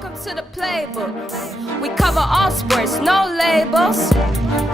welcome to the Playbook. We cover all sports, no labels.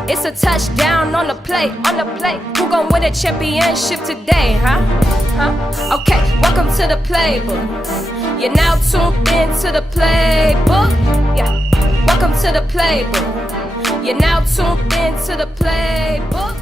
It's a touchdown on the plate, on the plate. Who gon' win a championship today, huh? Okay, welcome to the Playbook. You're now tuned into the Playbook. Yeah, welcome to the Playbook. You're now tuned into the Playbook.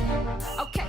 Okay.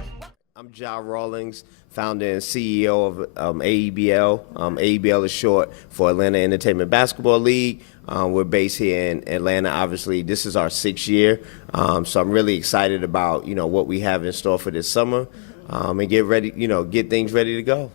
I'm Jah Rawlings, founder and CEO of AEBL. AEBL is short for Atlanta Entertainment Basketball League. We're based here in Atlanta. Obviously, this is our 6th year, so I'm really excited about what we have in store for this summer, and get ready, get things ready to go.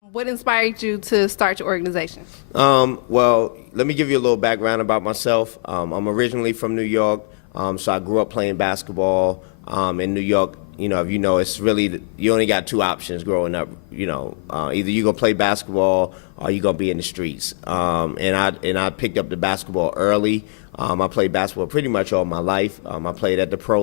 What inspired you to start your organization? Well, let me give you a little background about myself. I'm originally from New York, so I grew up playing basketball in New York. If you know, it's really, you only got 2 options growing up. Either you're gonna play basketball or you're gonna be in the streets. And I picked up the basketball early. I played basketball pretty much all my life. I played at the pro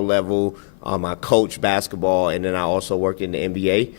level. I coached basketball, and then I also worked in the NBA.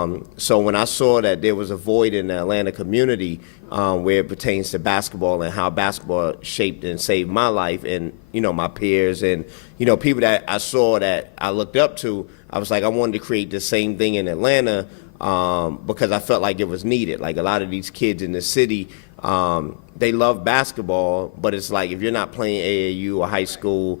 So when I saw that there was a void in the Atlanta community where it pertains to basketball and how basketball shaped and saved my life and, my peers and, people that I saw that I looked up to, I was like, I wanted to create the same thing in Atlanta because I felt like it was needed. Like a lot of these kids in the city, they love basketball, but it's like if you're not playing AAU or high school,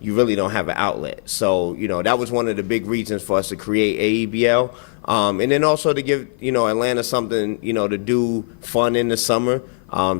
you really don't have an outlet. So, that was one of the big reasons for us to create AEBL. And then also to give, Atlanta something, to do fun in the summer.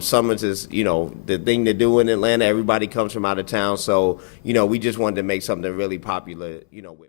Summers is, the thing to do in Atlanta. Everybody comes from out of town. So, we just wanted to make something really popular, with.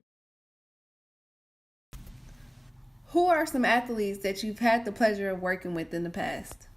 Who are some athletes that you've had the pleasure of working with in the past?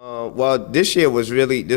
Well, this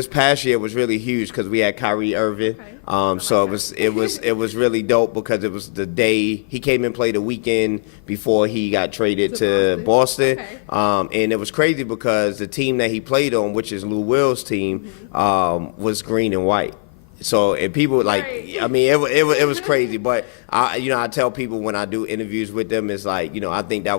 past year was really huge because we had Kyrie Irving. So it was really dope because it was the day he came and played a weekend before he got traded to Boston. And it was crazy because the team that he played on, which is Lou Will's team, was green and white. So, and people like, I mean, it was crazy. But I tell people when I do interviews with them, it's like, I think that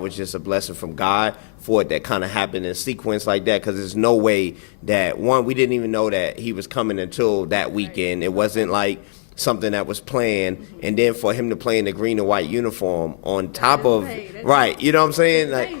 was just a blessing from God for it that kind of happened in sequence like that. Because there's no way that we didn't even know that he was coming until that weekend. It wasn't like something that was planned, and then for him to play in the green and white uniform on top of right, you know what I'm saying? Like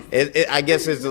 I guess it's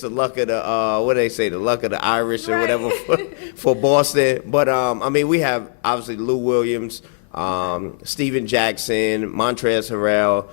the luck of the what do they say, the luck of the Irish or whatever for Boston. But I mean, we have obviously Lou Williams, Steven Jackson, Montrezl Harrell,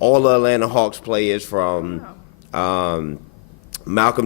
all the Atlanta Hawks players from Malcolm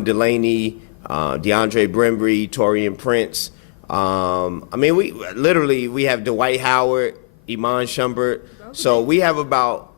Delaney, DeAndre Brembry, Taurean Prince. I mean, we have Dwight Howard, Iman Shumpert. So we have about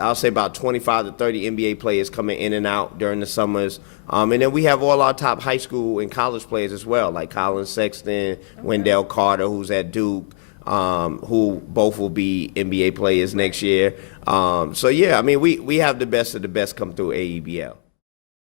I'll say about 25 to 30 NBA players coming in and out during the summers. And then we have all our top high school and college players as well, like Colin Sexton, Wendell Carter, who's at Duke, who both will be NBA players next year. So yeah, I mean, we have the best of the best come through AEBL.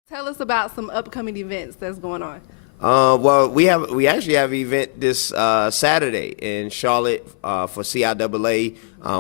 Tell us about some upcoming events that's going on. Well, we actually have an event this Saturday in Charlotte for CIAA.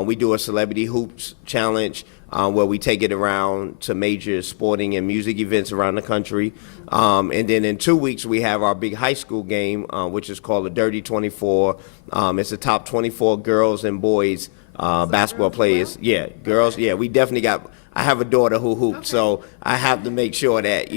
We do a celebrity hoops challenge where we take it around to major sporting and music events around the country. And then in 2 weeks we have our big high school game, which is called the Dirty 24. It's the top 24 girls and boys basketball players. Yeah, girls. Yeah, we definitely got. I have a daughter who hoops, so I have to make sure that,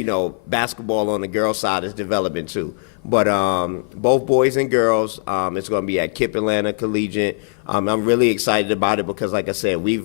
basketball on the girls' side is developing too. But both boys and girls, it's going to be at Kip Atlanta Collegiate. I'm really excited about it because, like I said, we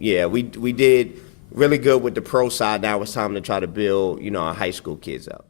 did really good with the pro side. Now it's time to try to build, our high school kids up.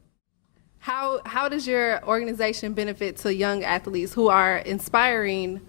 How does your organization benefit to young athletes who are inspiring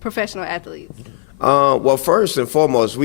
professional athletes? Well, first and foremost,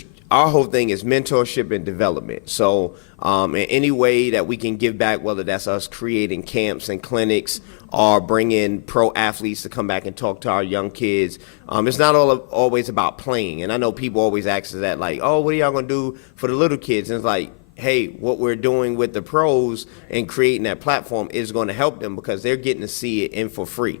our whole thing is mentorship and development. So in any way that we can give back, whether that's us creating camps and clinics or bringing pro athletes to come back and talk to our young kids, it's not always about playing. And I know people always ask us that, like, oh, what are y'all going to do for the little kids? And it's like, hey, what we're doing with the pros and creating that platform is going to help them because they're getting to see it in for free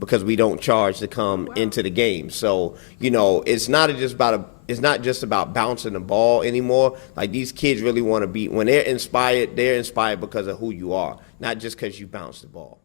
because we don't charge to come into the game. So, it's not just about it's not just about bouncing the ball anymore. Like, these kids really want to be, when they're inspired because of who you are, not just because you bounce the ball.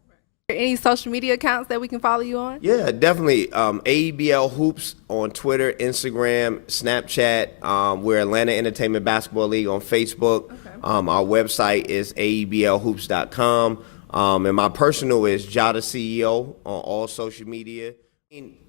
Any social media accounts that we can follow you on? Yeah, definitely. AEBL Hoops on Twitter, Instagram, Snapchat. We're Atlanta Entertainment Basketball League on Facebook. Okay. Our website is aeblhoops.com. And my personal is Jah the CEO on all social media.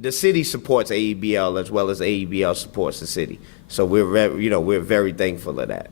The city supports AEBL as well as AEBL supports the city. So we're very thankful of that.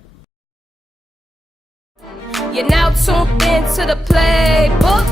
You're now tuned into the Playbook.